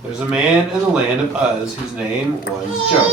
There's a man in the land of Uz whose name was Job.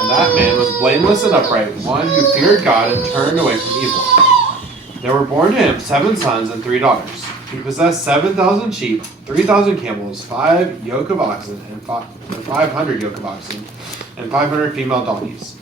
And that man was blameless and upright, one who feared God and turned away from evil. There were born to him 7 sons and 3 daughters. He possessed 7,000 sheep, 3,000 camels, 5 yoke of oxen, and 500 yoke of oxen, and 500 female donkeys,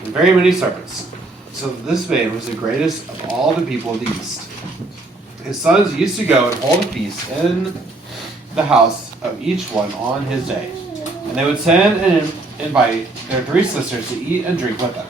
and very many servants. So this man was the greatest of all the people of the east. His sons used to go and hold a feast in the house of each one on his day. And they would send and invite their 3 sisters to eat and drink with them.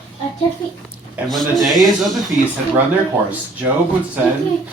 And when the days of the feast had run their course, Job would send and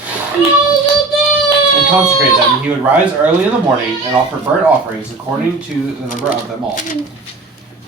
consecrate them. And he would rise early in the morning and offer burnt offerings according to the number of them all.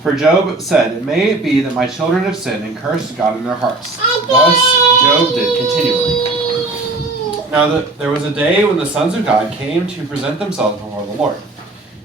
For Job said, "It may be that my children have sinned and cursed God in their hearts." Thus Job did continually. Now there was a day when the sons of God came to present themselves before the Lord.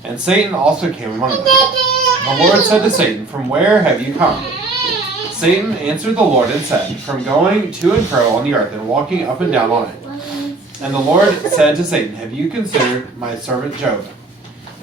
And Satan also came among them. The Lord said to Satan, "From where have you come?" Satan answered the Lord and said, "From going to and fro on the earth and walking up and down on it." And the Lord said to Satan, "Have you considered my servant Job,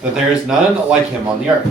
that there is none like him on the earth,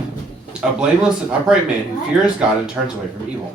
a blameless and upright man who fears God and turns away from evil?"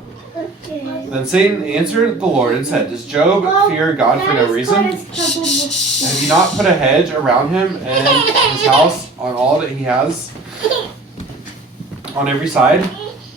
Then Satan answered the Lord and said, "Does Job fear God for no reason? Have you not put a hedge around him and his house on all that he has on every side?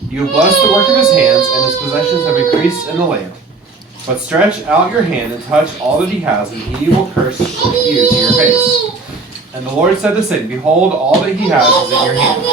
You have blessed the work of his hands, and his possessions have increased in the land. But stretch out your hand and touch all that he has, and he will curse you to your face." And the Lord said to Satan, "Behold, all that he has is in your hand.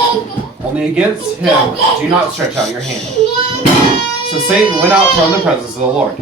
Only against him do not stretch out your hand." So Satan went out from the presence of the Lord.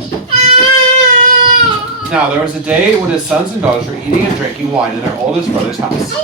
Now there was a day when his sons and daughters were eating and drinking wine in their oldest brother's house.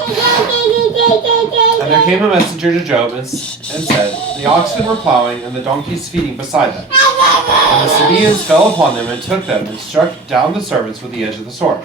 And there came a messenger to Job and said, "The oxen were plowing and the donkeys feeding beside them. And the Sabaeans fell upon them and took them and struck down the servants with the edge of the sword.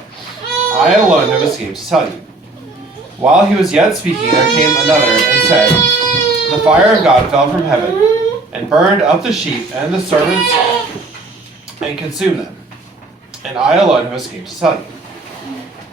I alone have escaped to tell you." While he was yet speaking, there came another and said, "The fire of God fell from heaven and burned up the sheep and the servants and consumed them. And I alone have escaped to tell you."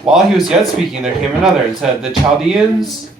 While he was yet speaking, there came another and said, "The Chaldeans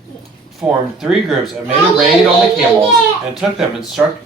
formed 3 groups and made a raid on the camels and took them and struck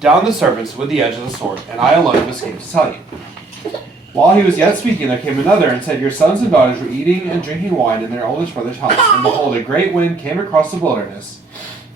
down the servants with the edge of the sword. And I alone have escaped to tell you." While he was yet speaking, there came another and said, "Your sons and daughters were eating and drinking wine in their oldest brother's house. And behold, a great wind came across the wilderness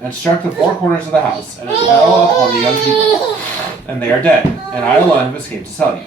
and struck the 4 corners of the house, and it fell upon the young people, and they are dead. And I alone have escaped to tell you."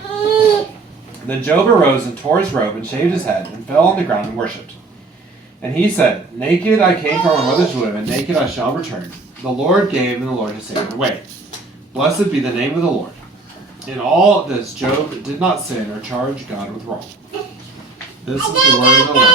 Then Job arose and tore his robe and shaved his head and fell on the ground and worshipped. And he said, "Naked I came from my mother's womb, and naked I shall return. The Lord gave, and the Lord has taken away. Blessed be the name of the Lord." In all this, Job did not sin or charge God with wrong. This is the word of the Lord.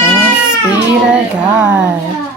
Thanks be to God.